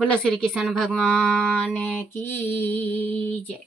बोलो श्री कृष्ण भगवान की जय।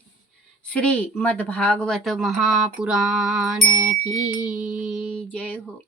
श्रीमद् भागवत महापुराण की जय हो।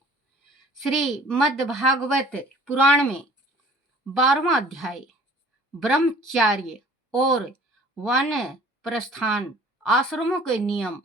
श्रीमद् भागवत पुराण में 12वां अध्याय ब्रह्मचर्य और वन प्रस्थान आश्रमों के नियम।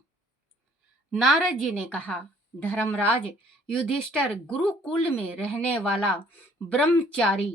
नारद जी ने कहा, धर्मराज युधिष्ठिर गुरुकुल में रहने वाला ब्रह्मचारी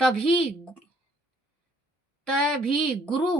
तभी गुरु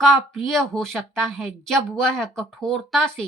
का प्रिय हो सकता है जब वह कठोरता से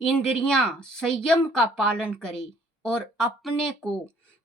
इंद्रियां संयम का पालन करे और अपने को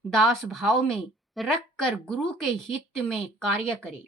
दास भाव में रखकर गुरु के हित में कार्य करे।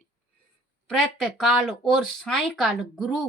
प्रातः काल और सायंकाल गुरु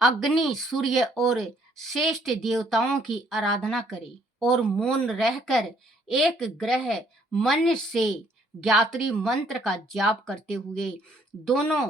अग्नि, सूर्य और श्रेष्ठ देवताओं की आराधना करे और मौन रहकर एक ग्रह मन से गायत्री मंत्र का जाप करते हुए दोनों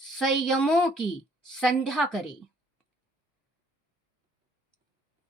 संयमों की संध्या करे।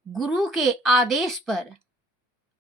गुरु के आदेश पर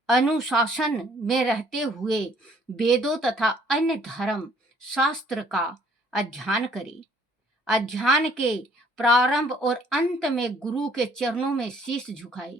अनुशासन में रहते हुए वेदों तथा अन्य धर्म शास्त्र का अध्ययन करे। अध्ययन के प्रारंभ और अंत में गुरु के चरणों में शीश झुकाए।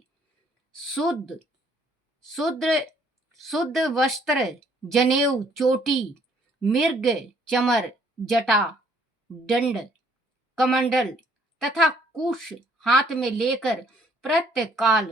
शुद्ध वस्त्र, जनेऊ, चोटी, मिर्ग, चमर, जटा, दंड, कमंडल तथा कुश हाथ में लेकर प्रातः काल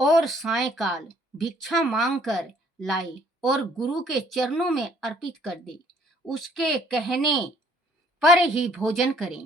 और सायंकाल भिक्षा मांगकर लाए और गुरु के चरणों में अर्पित कर दे। उसके कहने पर ही भोजन करें।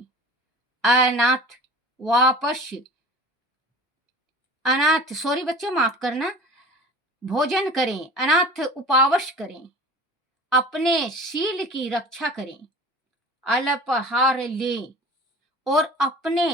भोजन करें, अनाथ उपवास करें, अपने शील की रक्षा करें, अल्पाहार लें और अपने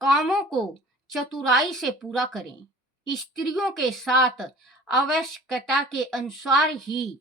कामों को चतुराई से पूरा करें। स्त्रियों के साथ आवश्यकता के अनुसार ही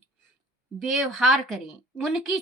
व्यवहार करें, उनकी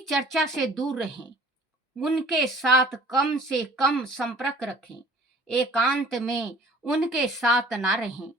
चर्चा से दूर रहें, उनके साथ कम से कम संपर्क रखें, एकांत में उनके साथ ना रहें।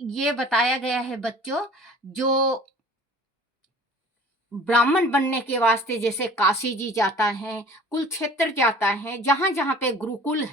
ये बताया गया है बच्चों, जो ब्राह्मण बनने के वास्ते जैसे काशी जी जाता है, कुलक्षेत्र जाता है, जहां जहां पे गुरुकुल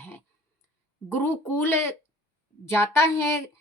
जाता है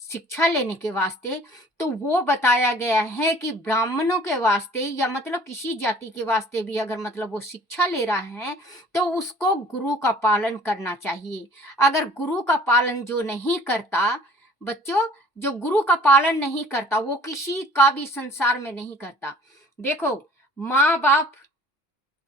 शिक्षा लेने के वास्ते, तो वो बताया गया है कि ब्राह्मणों के वास्ते या मतलब किसी जाति के वास्ते भी अगर मतलब वो शिक्षा ले रहा है तो उसको गुरु का पालन करना चाहिए। अगर गुरु का पालन जो नहीं करता बच्चों, जो गुरु का पालन नहीं करता वो किसी का भी संसार में नहीं करता। देखो, माँ बाप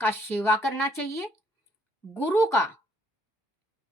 का सेवा करना चाहिए, गुरु का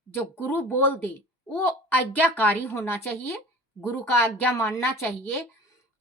जो गुरु बोल दे वो आज्ञाकारी होना चाहिए, गुरु का आज्ञा मानना चाहिए।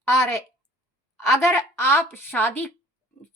और अगर आप शादी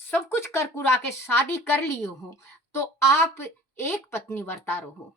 सब कुछ कर कुरा के शादी कर लिए हो तो आप एक पत्नी वर्ता रहो।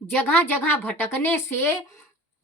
जगह जगह भटकने से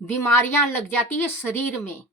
बीमारियां लग जाती है शरीर में।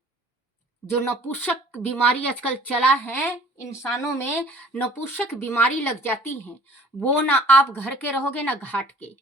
जो नपुंसक बीमारी आजकल चला है इंसानों में, नपुंसक बीमारी लग जाती है। वो ना आप घर के रहोगे ना घाट के,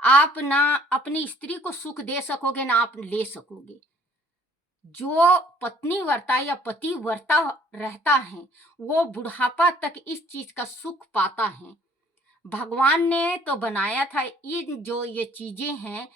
आप ना अपनी स्त्री को सुख दे सकोगे ना आप ले सकोगे। जो पत्नी वर्ता या पति वर्ता रहता है वो बुढ़ापा तक इस चीज का सुख पाता है। भगवान ने तो बनाया था ये चीजें हैं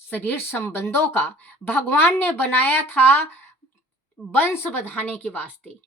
शरीर संबंधों का, भगवान ने बनाया था वंश बढ़ाने के वास्ते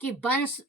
कि वंश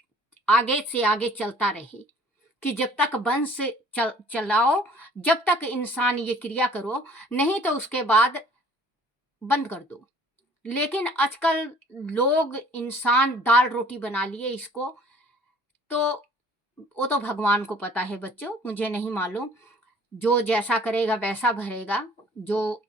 आगे से आगे चलता रहे, कि जब तक वंश चलाओ, जब तक इंसान ये क्रिया करो, नहीं तो उसके बाद बंद कर दो। लेकिन आजकल लोग इंसान दाल रोटी बना लिए इसको, तो वो तो भगवान को पता है बच्चों, मुझे नहीं मालूम। जो जैसा करेगा वैसा भरेगा। जो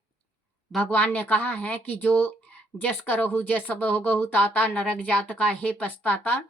भगवान ने कहा है कि जो जस करहु जस भोगहु ताता, नरक जात का हे पछताता।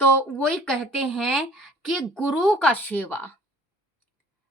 तो वही कहते हैं कि गुरु का सेवा,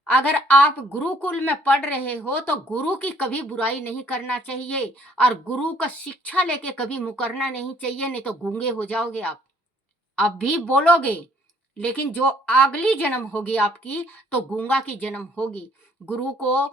अगर आप गुरुकुल में पढ़ रहे हो तो गुरु की कभी बुराई नहीं करना चाहिए और गुरु का शिक्षा लेके कभी मुकरना नहीं चाहिए, नहीं तो गूंगे हो जाओगे आप। अब भी बोलोगे लेकिन जो अगली जन्म होगी आपकी तो गूंगा की जन्म होगी। गुरु को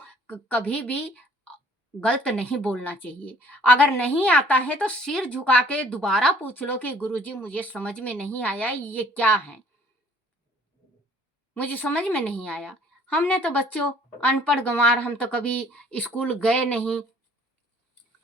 कभी भी गलत नहीं बोलना चाहिए। अगर नहीं आता है तो सिर झुका के दोबारा पूछ लो कि गुरुजी मुझे समझ में नहीं आया, ये क्या है? मुझे समझ में नहीं आया। हमने तो बच्चों अनपढ़ गँवार, हम तो कभी स्कूल गए नहीं,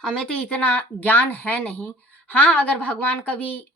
हमें तो इतना ज्ञान है नहीं। हाँ, अगर भगवान कभी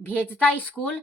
भेजता स्कूल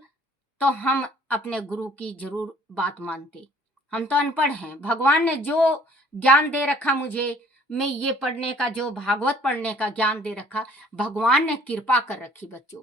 तो हम अपने गुरु की ज़रूर बात मानते। हम तो अनपढ़ हैं, भगवान ने जो ज्ञान दे रखा मुझे, मैं ये पढ़ने का, जो भागवत पढ़ने का ज्ञान दे रखा, भगवान ने कृपा कर रखी बच्चों।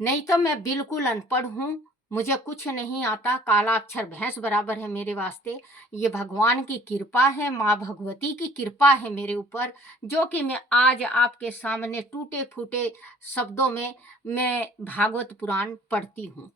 नहीं तो मैं बिल्कुल अनपढ़ हूँ, मुझे कुछ नहीं आता, काला अक्षर भैंस बराबर है मेरे वास्ते। ये भगवान की कृपा है, माँ भगवती की कृपा है मेरे ऊपर, जो कि मैं आज आपके सामने टूटे-फूटे शब्दों में मैं भागवत पुराण पढ़ती हूँ।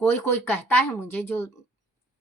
कोई-कोई कहता है मुझे, जो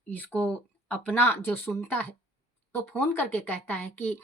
इसको अपना जो सुनता है, तो फ़ोन करके कहता है कि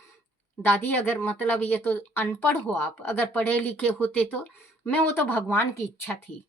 दादी अगर मतलब ये तो अनपढ़ हो आप, अगर पढ़े लिखे होते तो। मैं वो तो भगवान की इच्छा थी।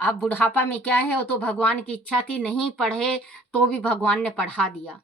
अब बुढ़ापा में क्या है, वो तो भगवान की इच्छा थी, नहीं पढ़े तो भी भगवान ने पढ़ा दिया।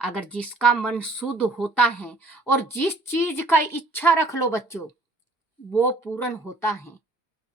अगर जिसका मन शुद्ध होता है और जिस चीज़ का इच्छा रख लो बच्चों, वो पूर्ण होता है।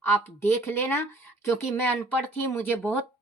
आप देख लेना, क्योंकि मैं अनपढ़ थी, मुझे बहुत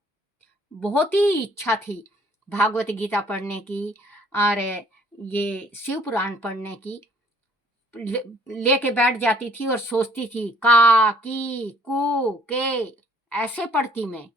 बहुत ही इच्छा थी भागवत गीता पढ़ने की और ये शिव पुराण पढ़ने की। लेके बैठ जाती थी और सोचती थी का की कू के, ऐसे पढ़ती मैं।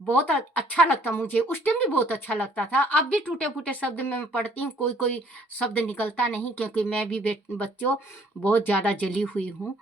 बहुत अच्छा लगता मुझे, उस टाइम भी बहुत अच्छा लगता था। अब भी टूटे-फूटे शब्द में मैं पढ़ती हूँ, कोई-कोई शब्द निकलता नहीं, क्योंकि मैं भी बच्चों बहुत ज़्यादा जली हुई हूँ।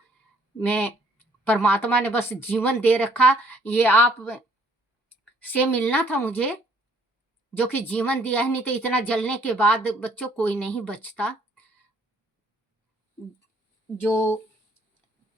मैं परमात्मा ने बस जीवन दे रखा, ये आप से मिलना था मुझे, जो कि जीवन दिया है, नहीं तो इतना जलने के बाद बच्चों कोई नहीं बचता। जो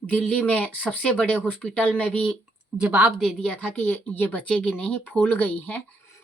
दिल्ली में सबसे बड़े हॉस्पिटल में भी जवाब दे दिया था कि ये बचेगी नहीं, फूल गई है।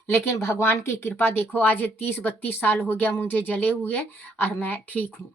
लेकिन भगवान की कृपा देखो, आज 30-32 साल हो गया मुझे जले हुए और मैं ठीक हूँ।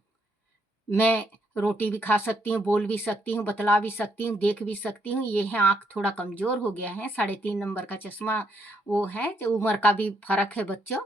मैं रोटी भी खा सकती हूँ, बोल भी सकती हूँ, बतला भी सकती हूँ, देख भी सकती हूँ। ये है आँख थोड़ा कमज़ोर हो गया है, 3.5 नंबर का चश्मा वो है, तो उम्र का भी फ़र्क है बच्चों।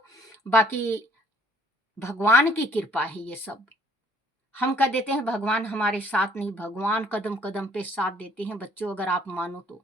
बाकी भगवान की कृपा है ये सब। हम कह देते हैं भगवान हमारे साथ नहीं, भगवान कदम-कदम पे साथ देते हैं बच्चों, अगर आप मानो तो।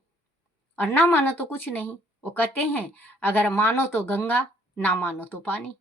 और ना मानो तो कुछ नहीं। वो कहते हैं अगर मानो तो गंगा, ना मानो तो पानी।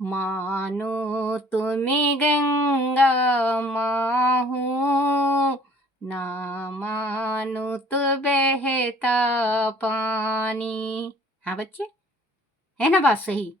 मानो तो मैं गंगा माँ हूँ, ना मानो तो बहता पानी। हाँ बच्चे, है ना बात सही?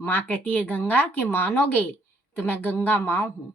माँ कहती है गंगा कि मानोगे तो मैं गंगा माँ हूँ,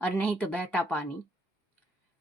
और नहीं तो बहता पानी।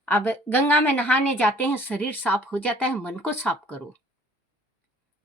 अब गंगा में नहाने जाते हैं, शरीर साफ हो जाता है, मन को साफ करो।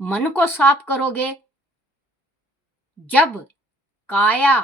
मन को साफ करोगे जब काया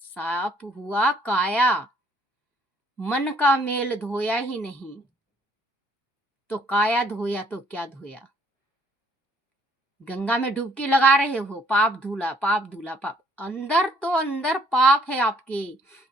साफ हुआ, काया मन का मेल धोया ही नहीं, तो काया धोया तो क्या धोया। गंगा में डुबकी लगा रहे हो, पाप धुला पाप धुला पाप, अंदर तो अंदर पाप है आपके।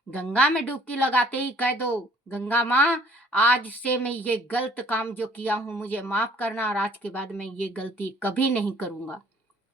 गंगा में डुबकी लगाते ही कह दो गंगा माँ आज से मैं ये गलत काम जो किया हूँ मुझे माफ करना, और आज के बाद मैं ये गलती कभी नहीं करूंगा।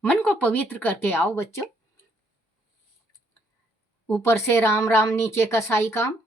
मन को पवित्र करके आओ बच्चों। ऊपर से राम राम नीचे कसाई काम,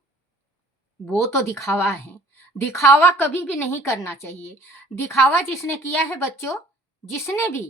वो तो दिखावा है। दिखावा कभी भी नहीं करना चाहिए। दिखावा जिसने किया है बच्चों, जिसने भी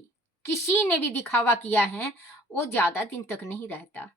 किसी ने भी दिखावा किया है, वो ज्यादा दिन तक नहीं रहता,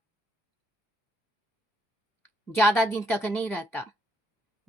ज्यादा दिन तक नहीं रहता।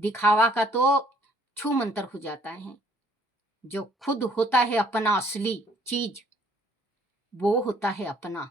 दिखावा का तो छू मंतर हो जाता है। जो खुद होता है अपना असली चीज, वो होता है अपना।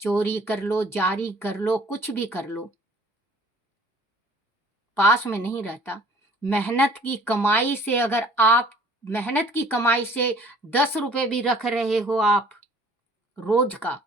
चोरी कर लो, जारी कर लो, कुछ भी कर लो, पास में नहीं रहता। मेहनत की कमाई से, अगर आप मेहनत की कमाई से 10 रुपए भी रख रहे हो आप रोज का,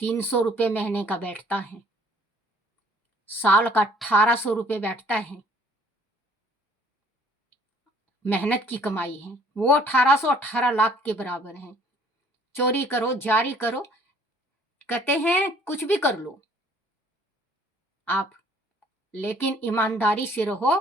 300 रुपए महीने का बैठता है, साल का 1800 रुपए बैठता है। मेहनत की कमाई है वो 1818 लाख के बराबर है। चोरी करो, जारी करो, कहते हैं कुछ भी कर लो आप, लेकिन ईमानदारी से रहो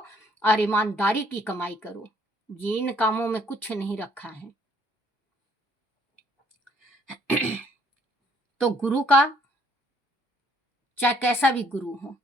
और ईमानदारी की कमाई करो। ये इन कामों में कुछ नहीं रखा है। तो गुरु का, चाहे कैसा भी गुरु हो,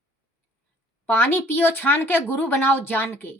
पानी पियो छान के, गुरु बनाओ जान के।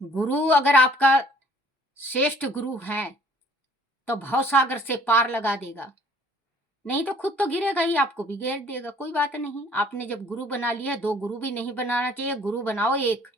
गुरु अगर आपका श्रेष्ठ गुरु है तो भवसागर से पार लगा देगा, नहीं तो खुद तो गिरेगा ही, आपको भी गिर देगा। कोई बात नहीं, आपने जब गुरु बना लिया, दो गुरु भी नहीं बनाना चाहिए, गुरु बनाओ एक।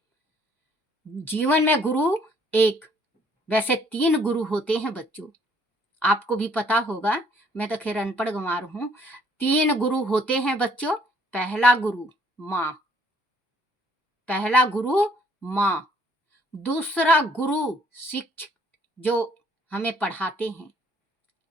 जीवन में गुरु एक, वैसे 3 गुरु होते हैं बच्चों, आपको भी पता होगा, मैं तो खैर अनपढ़ गंवार हूं। 3 गुरु होते हैं बच्चों। पहला गुरु माँ, पहला गुरु माँ, दूसरा गुरु शिक्षक जो हमें पढ़ाते हैं,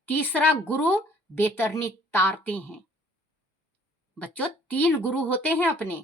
तीसरा गुरु बेतरनी तारते हैं। बच्चों 3 गुरु होते हैं अपने।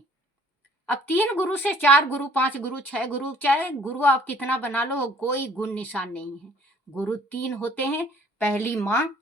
अब 3 गुरु से 4 गुरु, 5 गुरु, 6 गुरु, चाहे गुरु आप कितना बना लो, कोई गुण निशान नहीं है। गुरु 3 होते हैं। पहली माँ,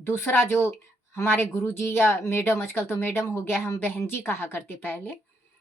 दूसरा जो हमारे गुरुजी या मैडम, आजकल तो मैडम हो गया, हम बहन जी कहा करते, पहले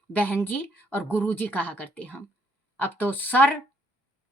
बहन जी और गुरुजी कहा करते हम, अब तो सर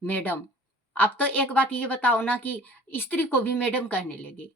मैडम। अब तो एक बात ये बताओ ना कि स्त्री को भी मैडम कहने लगे।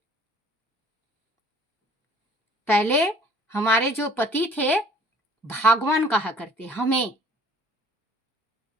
पहले हमारे जो पति थे भगवान कहा करते हमें।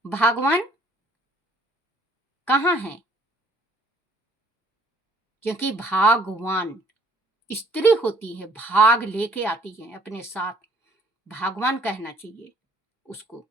भगवान कहाँ है? क्योंकि भगवान स्त्री होती है, भाग लेके आती है अपने साथ, भगवान कहना चाहिए उसको।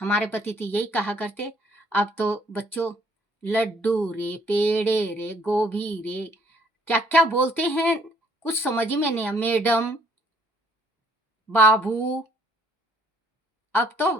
हमारे पति तो यही कहा करते। अब तो बच्चों लड्डू रे, पेड़े रे, गोभी रे, क्या क्या बोलते हैं, कुछ समझ में नहीं। मैडम, बाबू, अब तो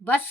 बस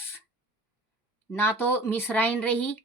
ना तो मिसराइन रही,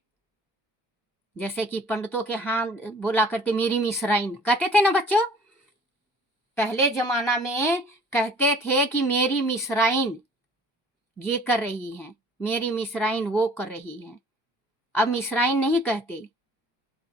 जैसे कि पंडितों के हाँ बोला करते मेरी मिसराइन, कहते थे ना बच्चों, पहले जमाना में कहते थे कि मेरी मिसराइन ये कर रही है, मेरी मिसराइन वो कर रही है। अब मिसराइन नहीं कहते,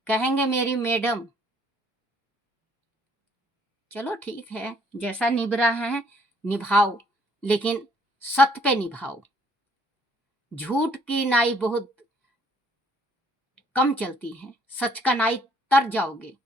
कहेंगे मेरी मैडम। चलो ठीक है, जैसा निभ रहा है निभाओ, लेकिन सत्य पे निभाओ। झूठ की नाई बहुत कम चलती है, सच का नाई तर जाओगे।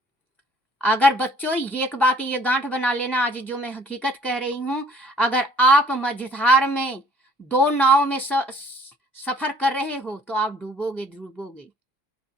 अगर बच्चों एक बात ये गांठ बना लेना, आज जो मैं हकीकत कह रही हूं, अगर आप मझधार में 2 नाव में सफर कर रहे हो तो आप डूबोगे, डूबोगे।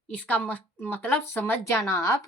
इसका मतलब समझ जाना आप।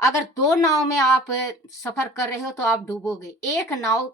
अगर 2 नाव में आप सफर कर रहे हो तो आप डूबोगे, एक नाव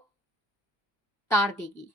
तार देगी।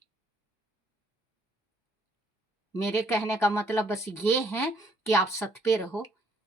मेरे कहने का मतलब बस ये है कि आप सत्य पे रहो,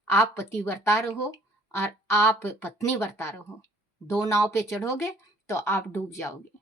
आप पतिव्रता रहो और आप पत्नी व्रता रहो। 2 नाव पे चढ़ोगे तो आप डूब जाओगे।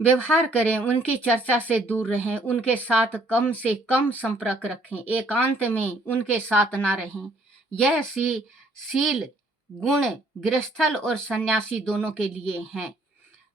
व्यवहार करें, उनकी चर्चा से दूर रहें, उनके साथ कम से कम संपर्क रखें, एकांत में उनके साथ ना रहें। यह शील गुण गृहस्थल और सन्यासी दोनों के लिए हैं।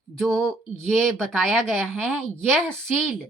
जो ये बताया गया है, यह शील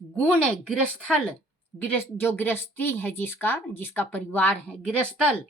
गुण गृहस्थल, जो गृहस्थी है, जिसका परिवार है, गृहस्थल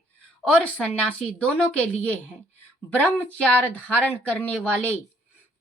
और सन्यासी दोनों के लिए है। ब्रह्मचार्य धारण करने वाले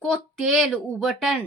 को तेल, उबटन,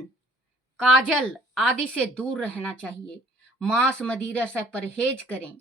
काजल आदि से दूर रहना चाहिए। मांस मदिरा से परहेज करें।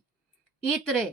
इत्र,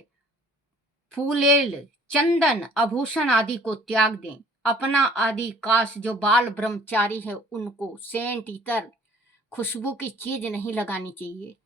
फूलेल, चंदन, आभूषण आदि को त्याग दें। अपना आदि काश जो बाल ब्रह्मचारी है उनको सेंट, इतर, खुशबू की चीज नहीं लगानी चाहिए।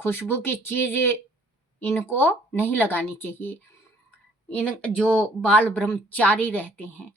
खुशबू की चीज इनको नहीं लगानी चाहिए, इन जो बाल ब्रह्मचारी रहते हैं।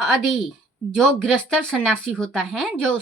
आदि जो गृहस्थ सन्यासी होता है, जो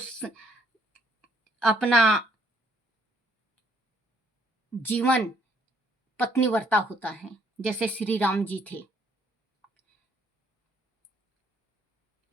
अपना जीवन पत्नीव्रता होता है, जैसे श्री राम जी थे।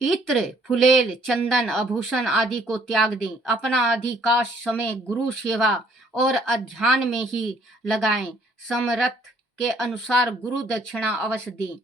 इत्र, फुलेल, चंदन, आभूषण आदि को त्याग दें। अपना अधिकांश समय गुरु सेवा और अध्ययन में ही लगाएं। समर्थ के अनुसार गुरु दक्षिणा अवश्य दें।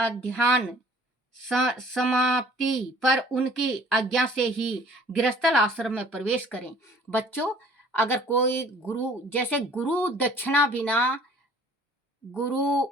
अध्ययन समाप्ति पर उनकी आज्ञा से ही गृहस्थल आश्रम में प्रवेश करें। बच्चों, अगर कोई गुरु, जैसे गुरु दक्षिणा बिना, गुरु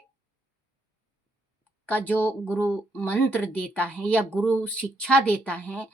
का जो गुरु मंत्र देता है या गुरु शिक्षा देता है,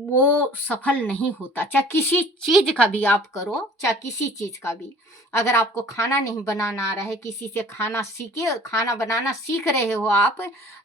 वो सफल नहीं होता। चाहे किसी चीज का भी आप करो, चाहे किसी चीज का भी, अगर आपको खाना नहीं बनाना आ रहा है, किसी से खाना सीखे, खाना बनाना सीख रहे हो आप,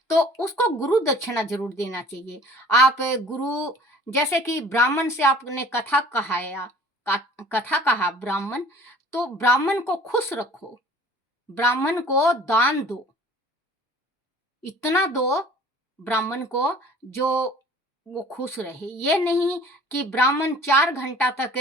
तो उसको गुरु दक्षिणा जरूर देना चाहिए। आप गुरु, जैसे कि ब्राह्मण से आपने कथा कहाया, कथा कहा ब्राह्मण, तो ब्राह्मण को खुश रखो, ब्राह्मण को दान दो, इतना दो ब्राह्मण को जो वो खुश रहे। ये नहीं कि ब्राह्मण 4 घंटा तक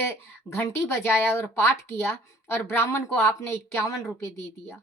घंटी बजाया और पाठ किया और ब्राह्मण को आपने 51 रुपए दे दिया।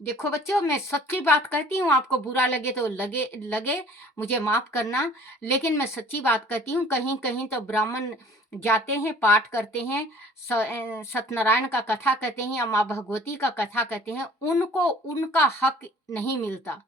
देखो बच्चों, मैं सच्ची बात कहती हूँ, आपको बुरा लगे तो लगे लगे, मुझे माफ करना, लेकिन मैं सच्ची बात कहती हूँ। कहीं कहीं तो ब्राह्मण जाते हैं, पाठ करते हैं, सत्यनारायण का कथा कहते हैं या माँ भगवती का कथा कहते हैं, उनको उनका हक नहीं मिलता,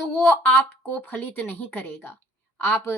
तो वो आपको फलित नहीं करेगा। आप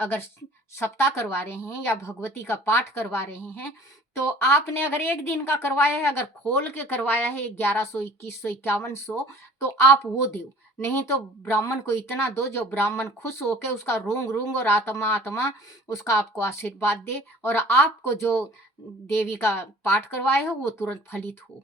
अगर सप्ताह करवा रहे हैं या भगवती का पाठ करवा रहे हैं, तो आपने अगर एक दिन का करवाया है, अगर खोल के करवाया है 1100, 2100, 5100, तो आप वो दो। नहीं तो ब्राह्मण को इतना दो जो ब्राह्मण खुश होके उसका रूंग रूंग और आत्मा आत्मा उसका आपको आशीर्वाद दे, और आपको जो देवी का पाठ करवाए हो वो तुरंत फलित हो।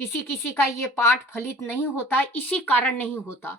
किसी किसी का ये पाठ फलित नहीं होता, इसी कारण नहीं होता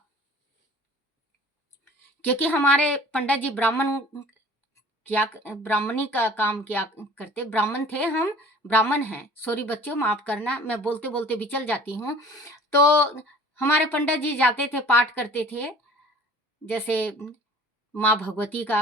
क्योंकि हमारे पंडित जी ब्राह्मण क्या ब्राह्मणी का काम क्या करते, ब्राह्मण थे, हम ब्राह्मण हैं, सॉरी बच्चों माफ करना, मैं बोलते बोलते बिचल जाती हूँ। तो हमारे पंडित जी जाते थे, पाठ करते थे, जैसे माँ भगवती का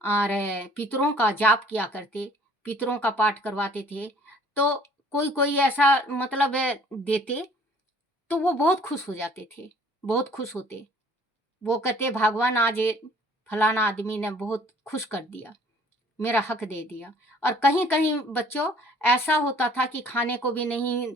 और पितरों का जाप किया करते, पितरों का पाठ करवाते थे। तो कोई कोई ऐसा मतलब देते, तो वो बहुत खुश हो जाते थे, बहुत खुश होते। वो कहते भगवान आज फलाना आदमी ने बहुत खुश कर दिया, मेरा हक दे दिया। और कहीं कहीं बच्चों ऐसा होता था कि खाने को भी नहीं,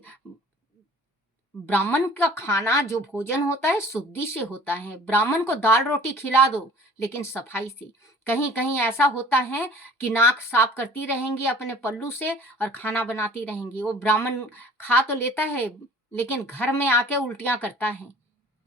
ब्राह्मण का खाना जो भोजन होता है शुद्धि से होता है, ब्राह्मण को दाल रोटी खिला दो लेकिन सफाई से। कहीं कहीं ऐसा होता है कि नाक साफ करती रहेंगी अपने पल्लू से और खाना बनाती रहेंगी, वो ब्राह्मण खा तो लेता है लेकिन घर में आके उल्टियां करता है।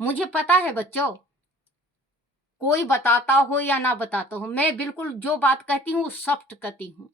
मुझे पता है बच्चों, कोई बताता हो या ना बताता हो, मैं बिल्कुल जो बात कहती हूँ सख्त कहती हूँ।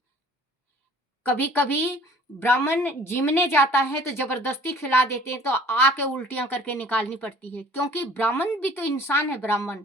कभी कभी ब्राह्मण जिमने जाता है तो जबरदस्ती खिला देते हैं, तो आके उल्टियां करके निकालनी पड़ती है, क्योंकि ब्राह्मण भी तो इंसान है, ब्राह्मण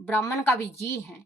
ब्राह्मण का भी जी है।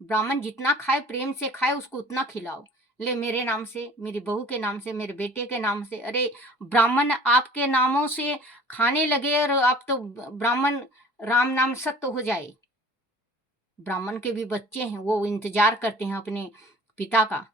ब्राह्मण जितना खाए प्रेम से खाए, उसको उतना खिलाओ। ले मेरे नाम से, मेरी बहू के नाम से, मेरे बेटे के नाम से, अरे ब्राह्मण आपके नामों से खाने लगे और आप तो ब्राह्मण राम नाम सत्य हो जाए। ब्राह्मण के भी बच्चे हैं, वो इंतजार करते हैं अपने पिता का।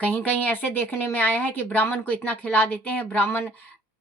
कहीं कहीं ऐसे देखने में आया है कि ब्राह्मण को इतना खिला देते हैं, ब्राह्मण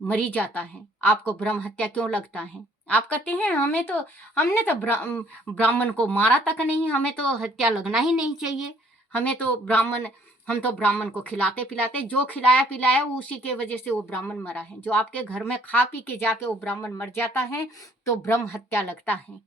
मरी जाता है। आपको ब्रह्म हत्या क्यों लगता है? आप कहते हैं हमने तो ब्राह्मण को मारा तक नहीं, हमें तो हत्या लगना ही नहीं चाहिए। हमें तो ब्राह्मण हम तो ब्राह्मण को खिलाते पिलाते, जो खिलाया पिलाया उसी के वजह से वो ब्राह्मण मरा है। जो आपके घर में खा पी के जाके वो ब्राह्मण मर जाता है तो ब्रह्म हत्या लगता है।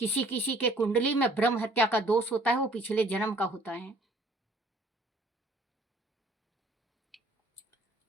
किसी किसी के कुंडली में ब्रह्म हत्या का दोष होता है, वो पिछले जन्म का होता है।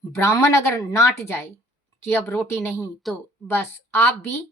ब्राह्मण अगर नाट जाए कि अब रोटी नहीं, तो बस आप भी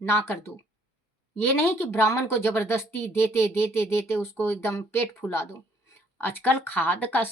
ना कर दो। ये नहीं कि ब्राह्मण को जबरदस्ती देते देते देते उसको एकदम पेट फुला दो। आजकल खाद का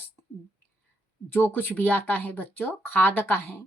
जो कुछ भी आता है बच्चों, खाद का है,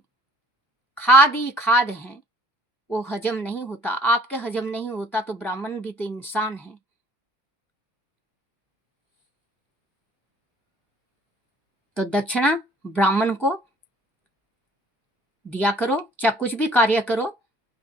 खाद ही खाद है, वो हजम नहीं होता। आपके हजम नहीं होता तो ब्राह्मण भी तो इंसान है। तो दक्षिणा ब्राह्मण को दिया करो, चाहे कुछ भी कार्य करो,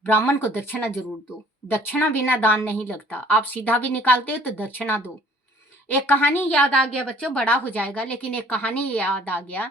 ब्राह्मण को दक्षिणा जरूर दो। दक्षिणा बिना दान नहीं लगता। आप सीधा भी निकालते हो तो दक्षिणा दो। एक कहानी याद आ गया बच्चों, बड़ा हो जाएगा लेकिन एक कहानी याद आ गया।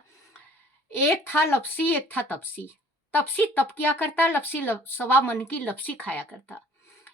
एक था लपसी, एक था तपसी। तपसी तप किया करता, लपसी सवा मन की लपसी खाया करता।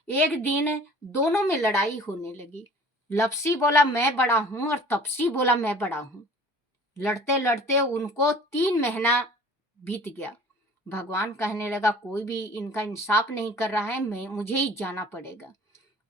एक दिन दोनों में लड़ाई होने लगी। लपसी बोला मैं बड़ा हूं और तपसी बोला मैं बड़ा हूं। लड़ते लड़ते उनको 3 महीना बीत गया। भगवान कहने लगा कोई भी इनका इंसाफ नहीं कर रहा है, मुझे ही जाना पड़ेगा।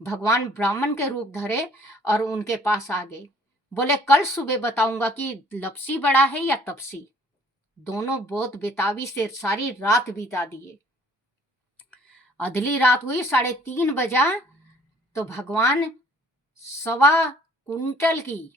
भगवान ब्राह्मण के रूप धरे और उनके पास आ गए। बोले कल सुबह बताऊंगा कि लपसी बड़ा है या तपसी। दोनों बहुत बेताबी से सारी रात बिता दिए अधली रात हुई, 3:30 बजा, तो भगवान 1.25 कुंटल की,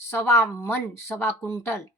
1.25 मन, 1.25 कुंटल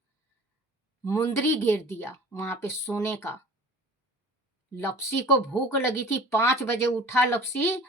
मुंदरी घेर दिया वहां पे सोने का। लपसी को भूख लगी थी, 5 बजे उठा लपसी,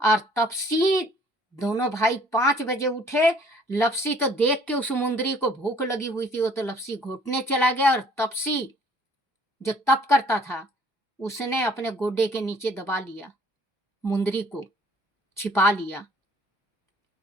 और तपसी, दोनों भाई 5 बजे उठे। लपसी तो देख के उस मुंदरी को भूख लगी हुई थी, वो तो लपसी घोटने चला गया, और तपसी जो तप करता था उसने अपने गोडे के नीचे दबा लिया, मुंदरी को छिपा लिया।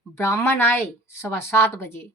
ब्राह्मण आए 7:15 बजे,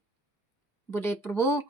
बोले प्रभु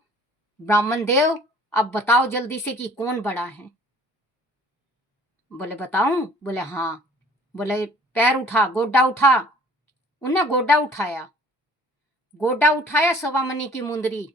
ब्राह्मण देव अब बताओ जल्दी से कि कौन बड़ा है। बोले बताऊं? बोले हाँ। बोले पैर उठा, गोड्डा उठा। उन्हें गोड्डा उठाया, गोड्डा उठाया, 1.25 मनी की मुंदरी।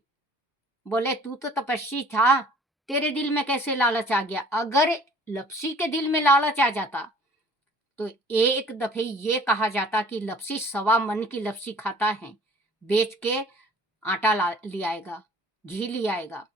बोले तू तो तपस्वी था, तेरे दिल में कैसे लालच आ गया? अगर लपसी के दिल में लालच आ जाता तो एक दफे ये कहा जाता कि लपसी 1.25 मन की लपसी खाता है, बेच के आटा ले आएगा, घी ले आएगा।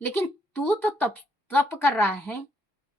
लेकिन तू तो तप कर रहा है,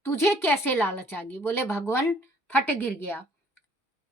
तुझे कैसे लालच आ गई? बोले भगवान फट गिर गया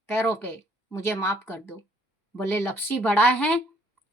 पैरों पे, मुझे माफ कर दो। बोले लपसी बड़ा है,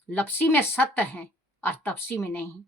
लपसी में सत्य है और तपसी में नहीं।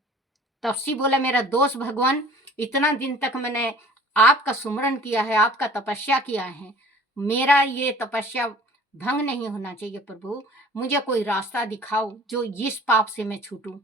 तपसी बोला मेरा दोस्त भगवान, इतना दिन तक मैंने आपका सुमरन किया है, आपका तपस्या किया है, मेरा ये तपस्या भंग नहीं होना चाहिए प्रभु, मुझे कोई रास्ता दिखाओ जो इस पाप से मैं छूटूं।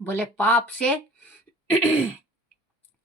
बोले पाप से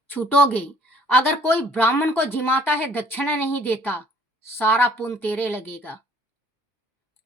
छूटोगे अगर कोई ब्राह्मण को जिमाता है, दक्षिणा नहीं देता, सारा पुण्य तेरे लगेगा।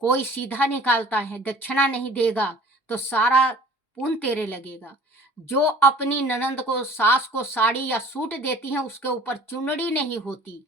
कोई सीधा निकालता है, दक्षिणा नहीं देगा, तो सारा पुण्य तेरे लगेगा। जो अपनी ननंद को, सास को साड़ी या सूट देती है, उसके ऊपर चुनड़ी नहीं होती,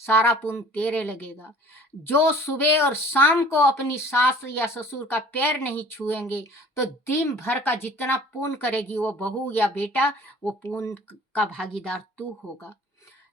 सारा पुण्य तेरे लगेगा। जो सुबह और शाम को अपनी सास या ससुर का पैर नहीं छुएंगे, तो दिन भर का जितना पुण्य करेगी वो बहू या बेटा, वो पुण्य का भागीदार तू होगा।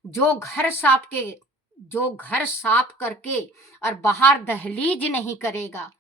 जो घर साफ करके और बाहर दहलीज नहीं करेगा,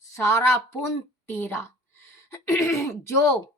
सारा पुण्य तेरा। जो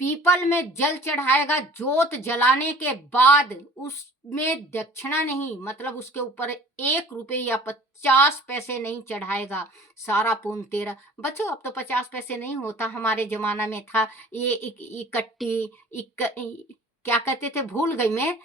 पीपल में जल चढ़ाएगा, जोत जलाने के बाद उसमें दक्षिणा नहीं, मतलब उसके ऊपर 1 रुपये या 50 पैसे नहीं चढ़ाएगा, सारा पुण्य तेरा। बच्चों अब तो 50 पैसे नहीं होता, हमारे जमाना में था ये इकट्टी, क्या कहते थे भूल गई मैं,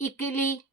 इकली,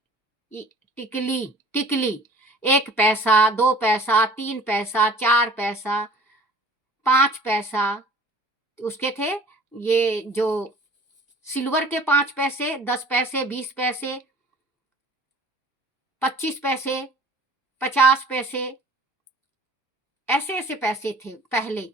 टिकली, टिकली, 1 पैसा, 2 पैसा, 3 पैसा, 4 पैसा, 5 पैसा उसके थे। ये जो सिल्वर के 5 पैसे, 10 पैसे, 20 पैसे, 25 पैसे, 50 पैसे, ऐसे ऐसे पैसे थे पहले।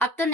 अब तो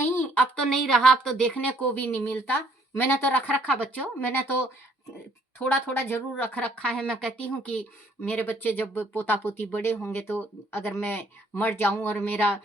नहीं रहा, अब तो देखने को भी नहीं मिलता। मैंने तो रख रखा बच्चों, मैंने तो थोड़ा थोड़ा जरूर रख रखा है। मैं कहती हूँ कि मेरे बच्चे जब पोता पोती बड़े होंगे, तो अगर मैं मर जाऊं और मेरा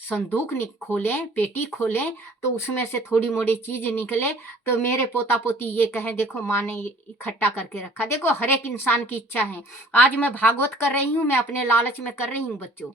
संदूक खोलें, पेटी खोलें, तो उसमें से थोड़ी मोड़ी चीज निकले, तो मेरे पोता पोती ये कहें देखो माँ ने इकट्ठा करके रखा। देखो हर एक इंसान की इच्छा है। आज मैं भागवत कर रही हूँ, मैं अपने लालच में कर रही हूँ बच्चों।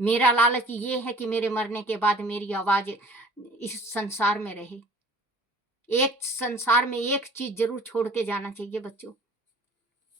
मेरा लालच ये है कि मेरे मरने के बाद मेरी आवाज इस संसार में रहे। एक संसार में एक चीज जरूर छोड़ के जाना चाहिए बच्चों।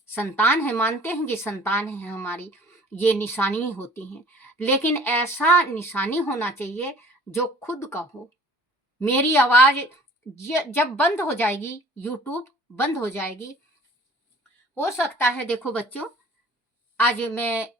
संतान है, मानते हैं कि संतान है हमारी, ये निशानी होती हैं, लेकिन ऐसा निशानी होना चाहिए जो खुद का हो। मेरी आवाज जब बंद हो जाएगी, यूट्यूब बंद हो जाएगी, हो सकता है, देखो बच्चों आज मैं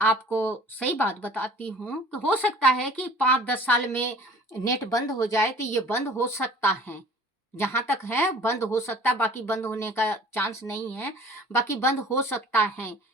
आपको सही बात बताती हूँ, तो हो सकता है कि 5-10 साल में नेट बंद हो जाए, तो ये बंद हो सकता है, जहां तक है बंद हो सकता है, बाकी बंद होने का चांस नहीं है, बाकी बंद हो सकता है,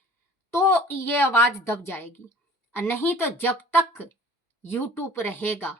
तो ये आवाज दब जाएगी। नहीं तो जब तक यूट्यूब रहेगा,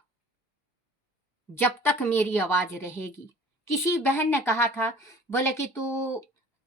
जब तक मेरी आवाज रहेगी। किसी बहन ने कहा था, बोले कि तू,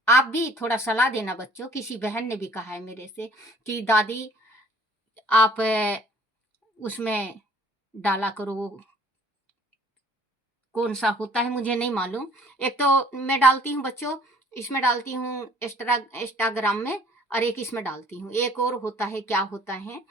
आप भी थोड़ा सलाह देना बच्चों। किसी बहन ने भी कहा है मेरे से कि दादी आप उसमें डाला करो, कौन सा होता है मुझे नहीं मालूम। एक तो मैं डालती हूँ बच्चों, इसमें डालती हूँ इंस्टाग्राम में, और एक इसमें डालती हूँ, एक और होता है, क्या होता है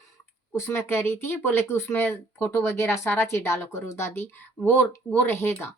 उसमें कह रही थी, बोले कि उसमें फोटो वगैरह सारा चीज डालो करो दादी, वो रहेगा।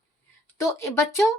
तो बच्चों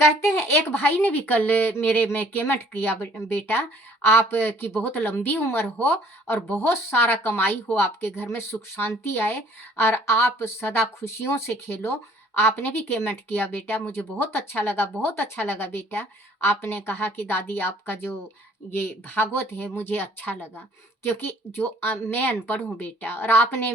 कहते हैं, एक भाई ने भी कल मेरे में कमेंट किया, बेटा आप की बहुत लंबी उम्र हो और बहुत सारा कमाई हो, आपके घर में सुख शांति आए और आप सदा खुशियों से खेलो। आपने भी कमेंट किया बेटा, मुझे बहुत अच्छा लगा, बहुत अच्छा लगा बेटा। आपने कहा कि दादी आपका जो ये भागवत है मुझे अच्छा लगा, क्योंकि जो मैं अनपढ़ हूँ बेटा, और आपने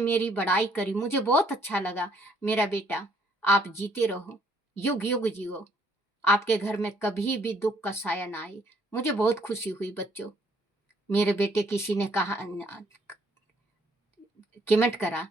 मेरी बड़ाई करी, मुझे बहुत अच्छा लगा। मेरा बेटा आप जीते रहो, युग युग जियो, आपके घर में कभी भी दुख का साया ना आए। मुझे बहुत खुशी हुई बच्चों, मेरे बेटे किसी ने कहा, कमेंट करा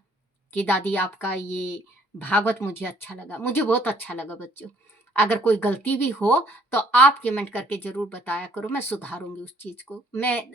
कि दादी आपका ये भागवत मुझे अच्छा लगा। मुझे बहुत अच्छा लगा बच्चों। अगर कोई गलती भी हो तो आप कमेंट करके जरूर बताया करो, मैं सुधारूंगी उस चीज को, मैं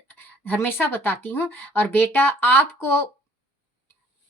हमेशा बताती हूँ। और बेटा आपको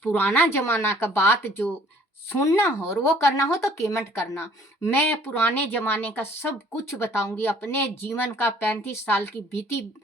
पुराना जमाना का बात जो सुनना हो और वो करना हो तो कमेंट करना। मैं पुराने जमाने का सब कुछ बताऊंगी, अपने जीवन का 35 साल की बीती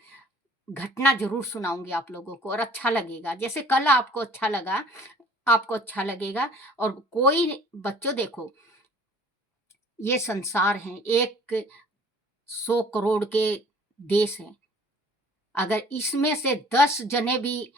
घटना जरूर सुनाऊंगी आप लोगों को, और अच्छा लगेगा। जैसे कल आपको अच्छा लगा, आपको अच्छा लगेगा। और कोई बच्चों देखो, ये संसार है, 100 करोड़ के देश है। अगर इसमें से 10 जने भी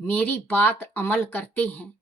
मेरी बात अमल करते हैं,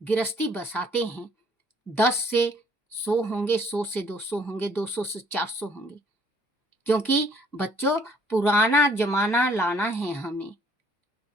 गृहस्थी बसाते हैं, 10 से 100 होंगे, 100 से 200 होंगे, 200 से 400 होंगे। क्योंकि बच्चों पुराना जमाना लाना है हमें।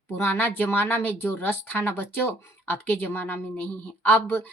पुराना जमाना में जो रस था ना बच्चों, आपके जमाना में नहीं है। अब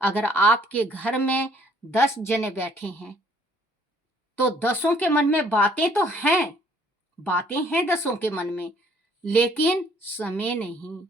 अगर आपके घर में 10 जने बैठे हैं तो 10ओं के मन में बातें तो हैं, बातें हैं 10ओं के मन में, लेकिन समय नहीं।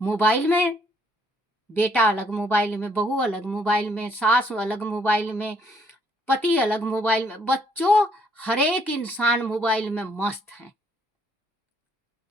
मोबाइल में बेटा अलग मोबाइल में, बहू अलग मोबाइल में, सास अलग मोबाइल में, पति अलग मोबाइल में। बच्चों हर एक इंसान मोबाइल में मस्त है।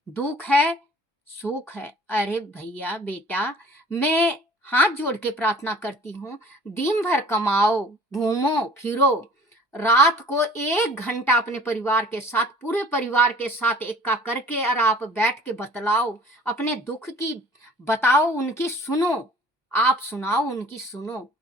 दुख है, सुख है। अरे भैया बेटा, मैं हाथ जोड़ के प्रार्थना करती हूँ, दिन भर कमाओ, घूमो फिरो, रात को 1 घंटा अपने परिवार के साथ, पूरे परिवार के साथ इक्का करके और आप बैठ के बतलाओ, अपने दुख की बताओ, उनकी सुनो, आप सुनाओ उनकी सुनो।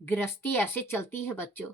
गृहस्थी ऐसे चलती है बच्चों।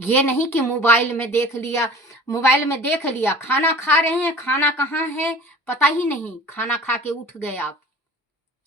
ये नहीं कि मोबाइल में देख लिया, मोबाइल में देख लिया, खाना खा रहे हैं, खाना कहाँ है पता ही नहीं, खाना खा के उठ गए आप,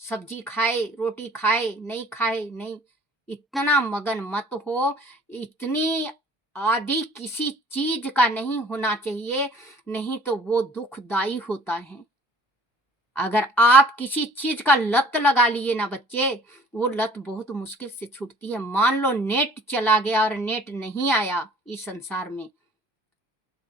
सब्जी खाए, रोटी खाए, नहीं खाए नहीं। इतना मगन मत हो, इतनी आदि किसी चीज का नहीं होना चाहिए, नहीं तो वो दुखदाई होता है। अगर आप किसी चीज का लत लगा लिए ना बच्चे, वो लत बहुत मुश्किल से छूटती है। मान लो नेट चला गया और नेट नहीं आया इस संसार में,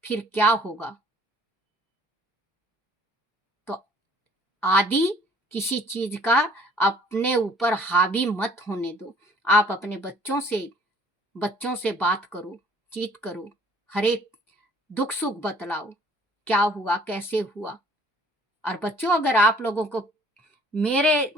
फिर क्या होगा? तो आदि किसी चीज का अपने ऊपर हावी मत होने दो। आप अपने बच्चों से बात करो, चीत करो, हर एक दुख सुख बतलाओ, क्या हुआ, कैसे हुआ। और बच्चों अगर आप लोगों को मेरे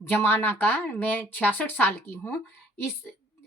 जमाना का, मैं 66 साल की हूँ, इस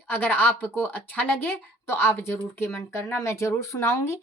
अगर आपको अच्छा लगे तो आप जरूर कमेंट करना, मैं जरूर सुनाऊंगी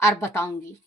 और बताऊंगी,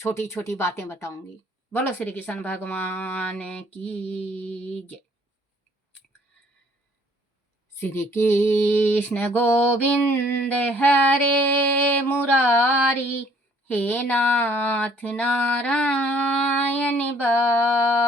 छोटी छोटी बातें बताऊंगी। बोलो श्री कृष्ण भगवान की जय। श्री कृष्ण गोविंद हरे मुरारी, हे नाथ नारायण वासुदेवाय,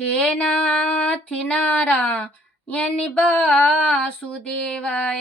हे नाथ नारायण वासुदेवाय,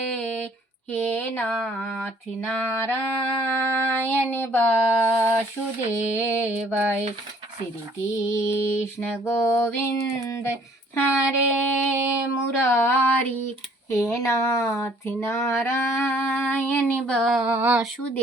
हे नाथ नारायण वासुदेवाय। श्री कृष्ण गोविंद हरे मुरारी, हे नाथ नारायण वासुदेवाय।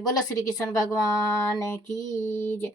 बोलो श्री कृष्ण भगवान की जय।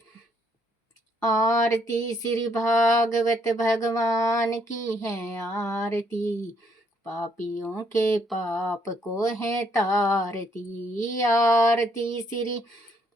आरती श्री भागवत भगवान की है आरती, पापियों के पाप को है तारती। आरती श्री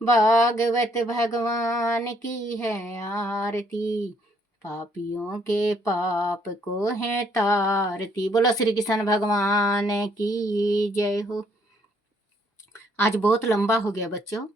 भागवत भगवान की है आरती, पापियों के पाप को है तारती। बोलो श्री कृष्ण भगवान की जय हो। आज बहुत लंबा हो गया बच्चों।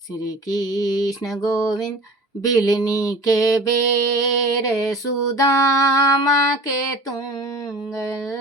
श्री कृष्ण गोविंद बिलनी के बेर सुदामा के तुंगल,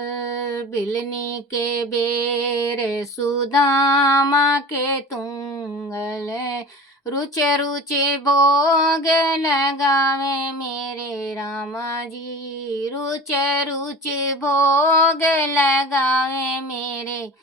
बिलनी के बेर सुदामा के तुंगल, रुचे रुचे भोग लगावे मेरे रामा जी, रुचे रुचे भोग लगावे मेरे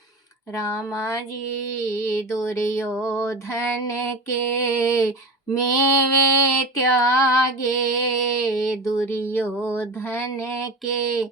रामा जी। दुर्योधन के मेवे त्यागे, दुर्योधन के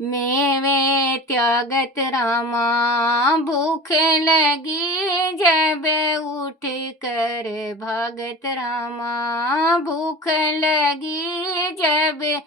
मेवे त्यागत रामा, भूख लगी जब उठ कर भागत रामा, भूख लगी जब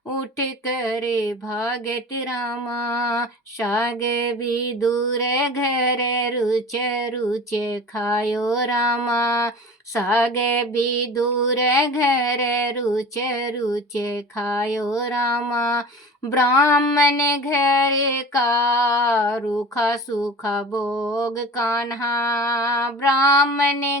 उठ कर भागत रामा। शाग भी दूर घर रुच रुच खायो रामा, साग भी दूर घर रुच रुच खायो रामा। ब्राह्मण घर का रूखा सूखा भोग कान्हा, ब्राह्मण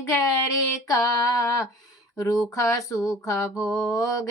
घर का रूखा सूखा भोग,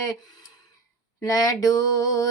लड्डू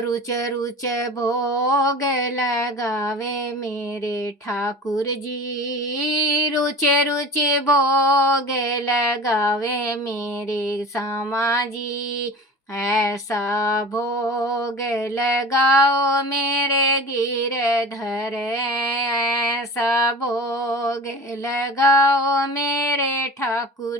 रुच रुच भोग लगावे मेरे ठाकुर जी, रुच रुच भोग लगावे मेरे सामा जी। ऐसा भोग लगाओ मेरे गिरधर, ऐसा भोग लगाओ मेरे ठाकुर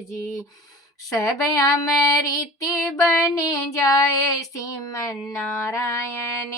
जी। सब अमृत बन जाए श्रीमन नारायण,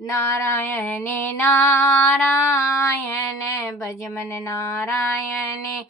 नारायण नारायण भजमन नारायण,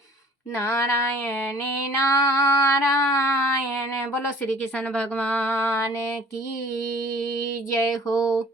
नारायण नारायण। बोलो श्री कृष्ण भगवान की जय हो।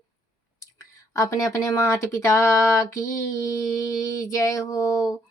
अपने अपने माता पिता की जय हो।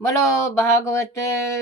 बोलो भागवत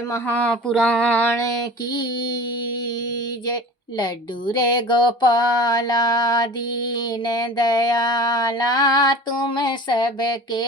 महापुराण की जय। लड्डू रे गोपाला दीन दयाला, तुम सबके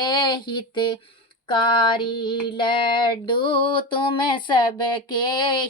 हितकारी, लड्डू तुम सबके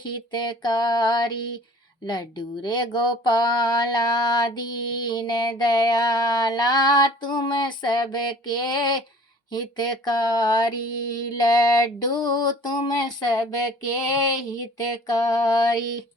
हितकारी। लड्डू रे गोपाला दीन दयाला, तुम सबके हितकारी, लड्डू तुम सबके हितकारी।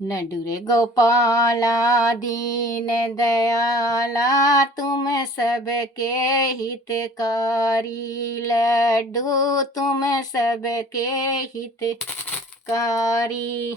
लड्डू रे गोपाला दीन दयाला, तुम सबके हितकारी, लड्डू तुम सबके हितकारी।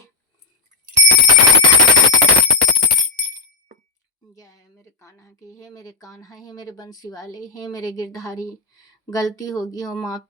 जय मेरे कान्हा की। हे मेरे कान्हा, हे मेरे बंसी वाले, हे मेरे गिरधारी, गलती होगी हो माँ,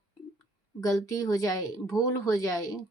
गलती हो जाए, भूल हो जाए,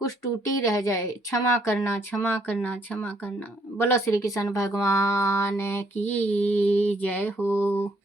कुछ टूटी रह जाए, क्षमा करना क्षमा करना क्षमा करना। बोलो श्री कृष्ण भगवान की जय हो।